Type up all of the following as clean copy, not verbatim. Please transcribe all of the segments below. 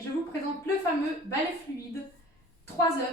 je vous présente le fameux balai fluide 3E,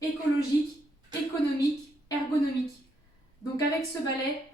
écologique, économique, ergonomique. Donc avec ce balai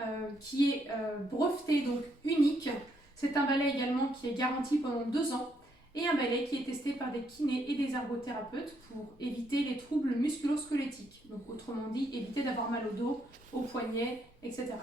qui est breveté, donc unique, c'est un balai également qui est garanti pendant 2 ans et un balai qui est testé par des kinés et des ergothérapeutes pour éviter les troubles musculo-squelettiques. Donc autrement dit, éviter d'avoir mal au dos, aux poignets, etc.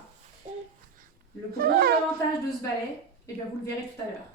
Le gros avantage de ce balai, eh bien, vous le verrez tout à l'heure.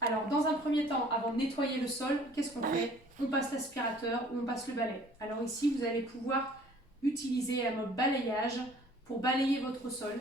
Alors dans un premier temps, avant de nettoyer le sol, qu'est-ce qu'on fait? On passe l'aspirateur ou on passe le balai. Alors ici, vous allez pouvoir utiliser un mode balayage pour balayer votre sol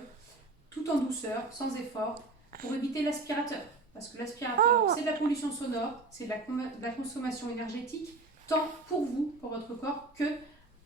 tout en douceur, sans effort, pour éviter l'aspirateur. Parce que l'aspirateur, c'est de la pollution sonore, c'est de la consommation énergétique, tant pour vous, pour votre corps, que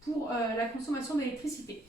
pour la consommation d'électricité.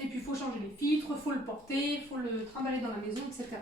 Et puis il faut changer les filtres, il faut le porter, il faut le trimballer dans la maison, etc.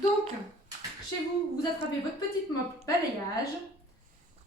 Donc, chez vous, vous attrapez votre petite mop balayage,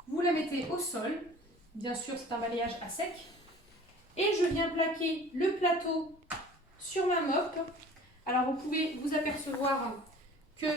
vous la mettez au sol, bien sûr c'est un balayage à sec, et je viens plaquer le plateau sur ma mop. Alors vous pouvez vous apercevoir que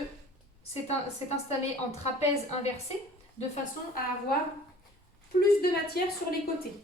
c'est installé en trapèze inversé, de façon à avoir plus de matière sur les côtés.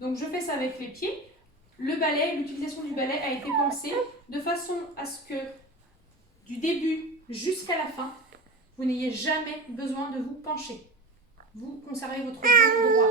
Donc je fais ça avec les pieds. Le balai, l'utilisation du balai a été pensée de façon à ce que du début jusqu'à la fin, vous n'ayez jamais besoin de vous pencher. Vous conservez votre dos droit.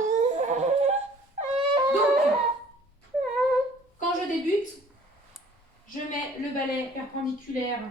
Donc, quand je débute, je mets le balai perpendiculaire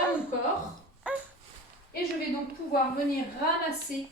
à mon corps et je vais donc pouvoir venir ramasser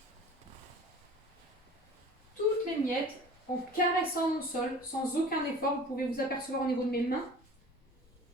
toutes les miettes en caressant mon sol sans aucun effort. Vous pouvez vous apercevoir au niveau de mes mains,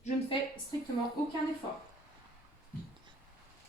je ne fais strictement aucun effort.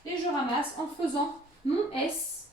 Et je ramasse en faisant mon S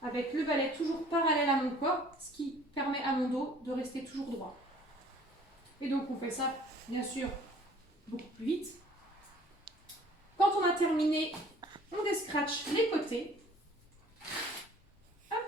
avec le balai toujours parallèle à mon corps, ce qui permet à mon dos de rester toujours droit. Et donc on fait ça, bien sûr, beaucoup plus vite. Quand on a terminé, on descratche les côtés. Hop.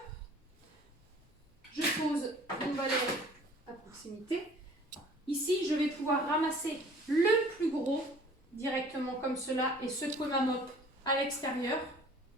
Je pose mon balai à proximité. Ici, je vais pouvoir ramasser le plus gros directement comme cela et secouer ma mop à l'extérieur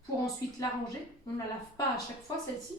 pour ensuite la ranger. On ne la lave pas à chaque fois, celle-ci.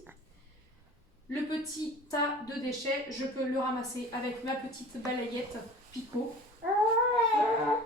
Le petit tas de déchets, je peux le ramasser avec ma petite balayette Picot. Non,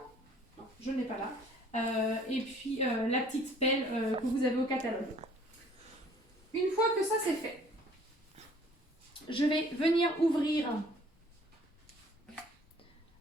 je ne l'ai pas là. Et puis la petite pelle que vous avez au catalogue. Une fois que ça c'est fait, je vais venir ouvrir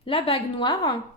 la bague noire.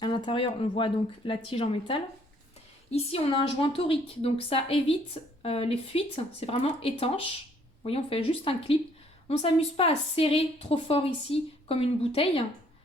À l'intérieur, on voit donc la tige en métal. Ici, on a un joint torique, donc ça évite les fuites. C'est vraiment étanche. Vous voyez, on fait juste un clip. On ne s'amuse pas à serrer trop fort ici, comme une bouteille.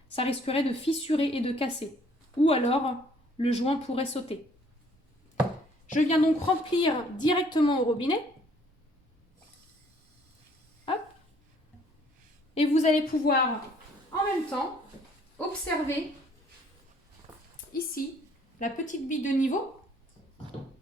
Ça risquerait de fissurer et de casser. Ou alors, le joint pourrait sauter. Je viens donc remplir directement au robinet. Hop. Et vous allez pouvoir, en même temps, observer ici la petite bille de niveau,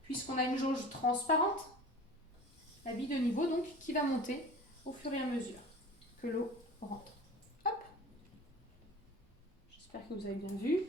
puisqu'on a une jauge transparente. La bille de niveau donc qui va monter au fur et à mesure que l'eau rentre. Hop. J'espère que vous avez bien vu.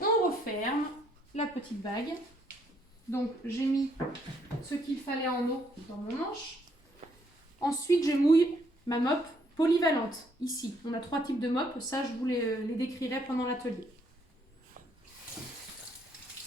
On referme la petite bague. Donc j'ai mis ce qu'il fallait en eau dans mon manche. Ensuite je mouille ma mop polyvalente. Ici, on a 3 types de mop. Ça, je vous les décrirai pendant l'atelier.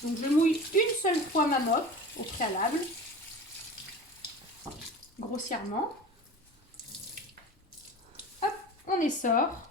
Donc je mouille une seule fois ma mop au préalable. Grossièrement. Hop, on essore.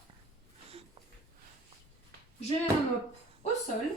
Je mets ma mop au sol.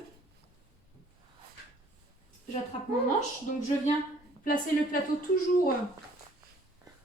J'attrape mon manche. Donc je viens placer le plateau toujours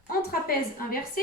en trapèze inversé.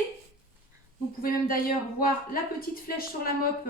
Vous pouvez même d'ailleurs voir la petite flèche sur la mop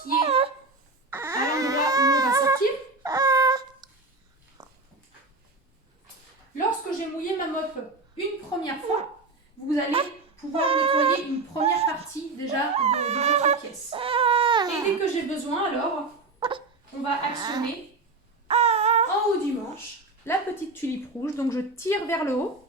qui est à l'endroit où l'eau va sortir. Lorsque j'ai mouillé ma mop une première fois, vous allez pouvoir nettoyer une première partie déjà de votre pièce. Et dès que j'ai besoin, alors, on va actionner en haut du manche la petite tulipe rouge. Donc je tire vers le haut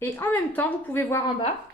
et en même temps, vous pouvez voir en bas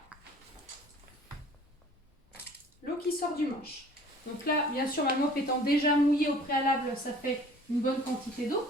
l'eau qui sort du manche. Donc là, bien sûr, ma mop étant déjà mouillée au préalable, ça fait une bonne quantité d'eau.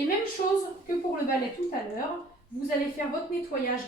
Et même chose que pour le balai tout à l'heure, vous allez faire votre nettoyage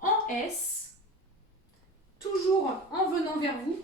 en S, toujours en venant vers vous,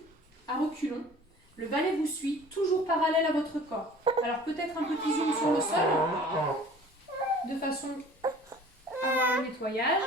à reculons. Le balai vous suit, toujours parallèle à votre corps. Alors peut-être un petit zoom sur le sol, de façon à avoir le nettoyage.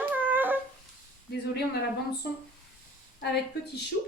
Désolée, on a la bande son avec petit chou.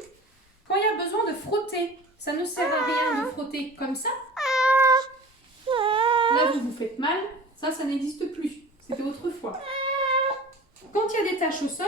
Quand il y a besoin de frotter, ça ne sert à rien de frotter comme ça. Là, vous vous faites mal. Ça n'existe plus. C'était autrefois. Quand il y a des taches au sol,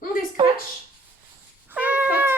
on descratche et on frotte.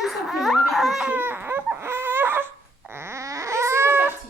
Tout simplement avec le pied. Et c'est reparti.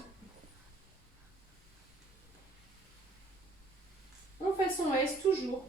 On fait son S toujours.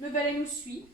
Le balai nous suit.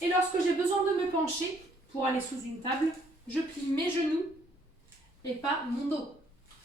Et lorsque j'ai besoin de me pencher pour aller sous une table, je plie mes genoux et pas mon dos.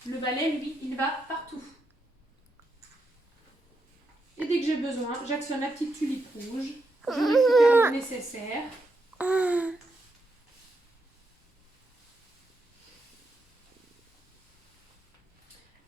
Le balai, lui, il va partout. Et dès que j'ai besoin, j'actionne la petite tulipe rouge. Je récupère le nécessaire.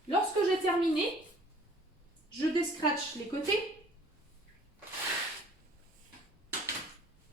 Lorsque j'ai terminé, je descratche les côtés.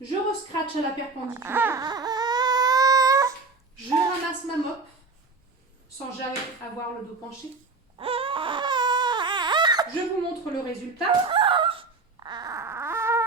Je rescratche à la perpendiculaire. Je ramasse ma mop sans jamais avoir le dos penché. Je vous montre le résultat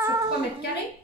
sur 3 mètres carrés.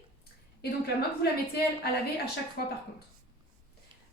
Et donc la mop, vous la mettez à laver à chaque fois par contre.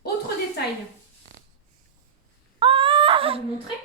Autre détail à vous montrer.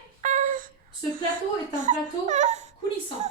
Ce plateau est un plateau coulissant.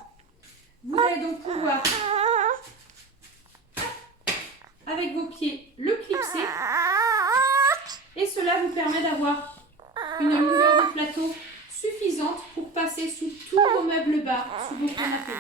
Vous allez donc pouvoir, avec vos pieds, le clipser. Et cela vous permet d'avoir une longueur de plateau suffisante pour passer sous tous vos meubles bas, sous vos canapés.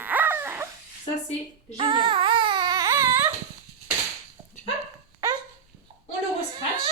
Ça, c'est génial. On le rescratche,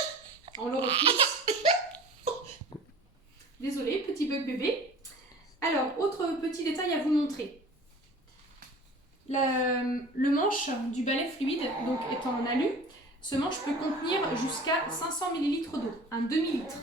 on le repousse. Désolée, petit bug bébé. Alors, autre petit détail à vous montrer. Le manche du balai fluide, donc étant en alu, ce manche peut contenir jusqu'à 500 ml d'eau, un demi-litre.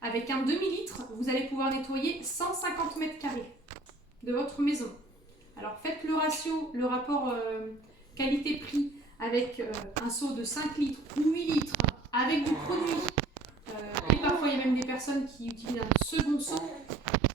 Avec un demi-litre, vous allez pouvoir nettoyer 150 mètres carrés de votre maison. Alors faites le ratio, le rapport qualité-prix avec un seau de 5 litres ou 8 litres avec du produit. Et parfois, il y a même des personnes qui utilisent un second seau.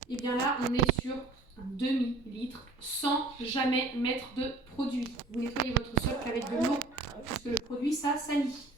Et bien là, on est sur un demi-litre sans jamais mettre de produit. Vous nettoyez votre sol qu'avec de l'eau, parce que le produit, ça salit.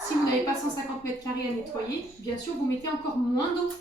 Si vous n'avez pas 150 mètres carrés à nettoyer, bien sûr, vous mettez encore moins d'eau.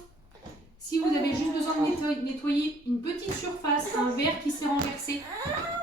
Si vous avez juste besoin de nettoyer une petite surface, un verre qui s'est renversé,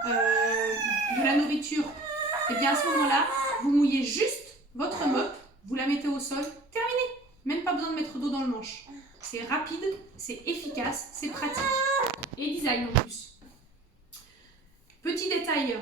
de la nourriture, et bien à ce moment-là, vous mouillez juste votre mop, vous la mettez au sol, terminé. Même pas besoin de mettre d'eau dans le manche. C'est rapide, c'est efficace, c'est pratique. Et design en plus. Petit détail,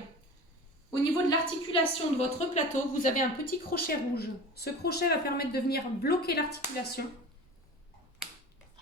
au niveau de l'articulation de votre plateau, vous avez un petit crochet rouge. Ce crochet va permettre de venir bloquer l'articulation.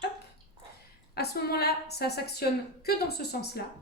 Hop. À ce moment-là, ça s'actionne que dans ce sens-là.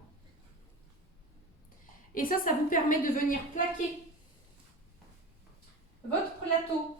Et ça vous permet de venir plaquer votre plateau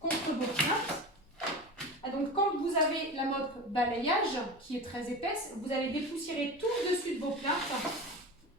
contre vos plaintes. Donc quand vous avez la mop balayage qui est très épaisse, vous allez dépoussiérer tout le dessus de vos plaintes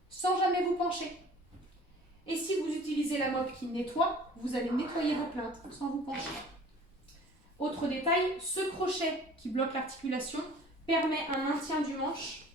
sans jamais vous pencher. Et si vous utilisez la mop qui nettoie, vous allez nettoyer vos plaintes sans vous pencher. Autre détail, ce crochet qui bloque l'articulation permet un maintien du manche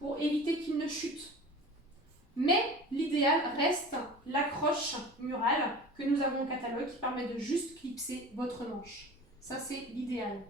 pour éviter qu'il ne chute. Mais l'idéal reste l'accroche murale que nous avons au catalogue qui permet de juste clipser votre manche. Ça, c'est l'idéal.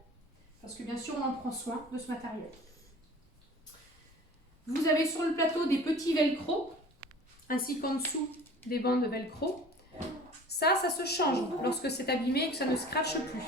Parce que bien sûr, on en prend soin de ce matériel. Vous avez sur le plateau des petits velcro, ainsi qu'en dessous des bandes de velcro. Ça se change lorsque c'est abîmé et que ça ne scratche plus.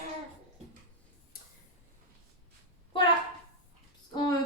Voilà.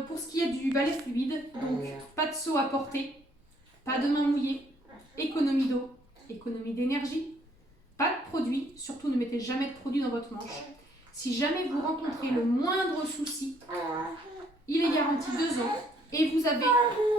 Pour ce qui est du balai fluide, donc pas de seau à porter, pas de main mouillée, économie d'eau, économie d'énergie, pas de produit, surtout ne mettez jamais de produit dans votre manche. Si jamais vous rencontrez le moindre souci, il est garanti 2 ans et vous avez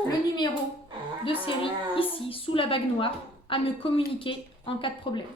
le numéro de série ici, sous la bague noire, à me communiquer en cas de problème.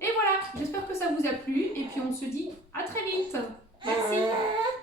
Et voilà. vous a plu et puis on se dit